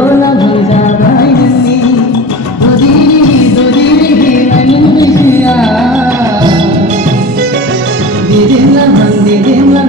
बिरगोला भंजाबाय नोंनि ददिरि लाइमोन बैसोआ दिदिमला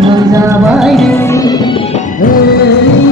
भंजाबाय नोंनि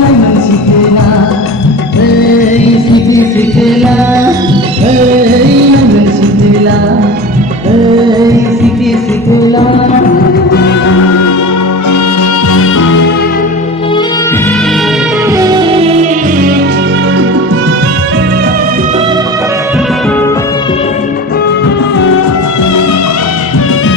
लाइमोन सिखोला सिखोला लाइमोन सिखोला सिखोला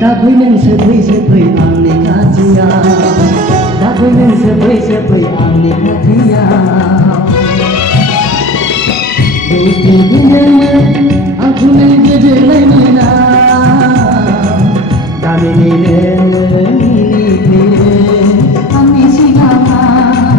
दाफै नों सोफै आंनि खाथियाव दाफै नों सोफै आंनि खाथियाव दोस्ति बुंदोंमोन आंखौ नों गोदोलाय मोना गामिनिनो मिनिफैयो आंनि सिगाङाव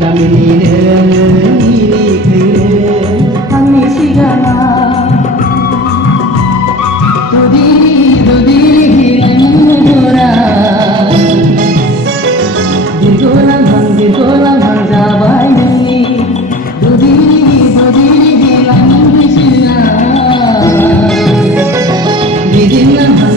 गामिनिनो मिनिफैयो आंनि सिगाङाव ददिरि लाइमोन गोरा बिरगोला भंजाबाय नोंनि ददिरि लाइमोन बैसोआ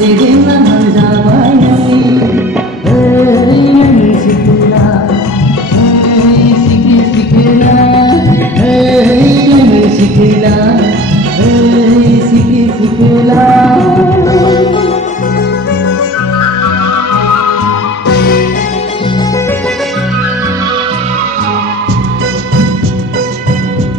दिदिमला भंजाबाय नोंनि लाइमोन सिखोला सिखोला लाइमोन सिखोला सिखोला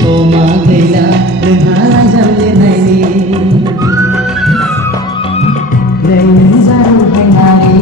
समा गैला नोंहा लाइजाम लिरनायनि नै नों जारौहायनारि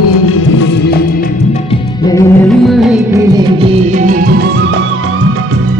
नै नों माहाय फैलेंगि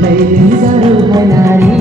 नै नों जारौहायनारि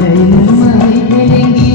नै नों माहाय फैलेंगि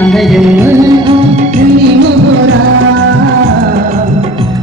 आन्दायदोंमोन आं नोंनि महरा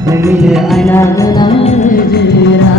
नोंनिनो आयना गोनां नोजोराव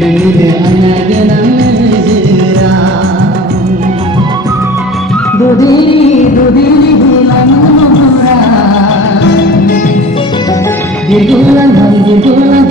नोंनिनो आयना गोनां नोजोराव ददिरि लाइमोन गोरा बिरगोला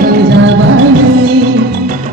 भंजाबाय नोंनि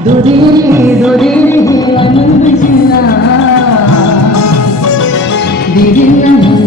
ददिरि लाइमोन बैसोआ दिदिमला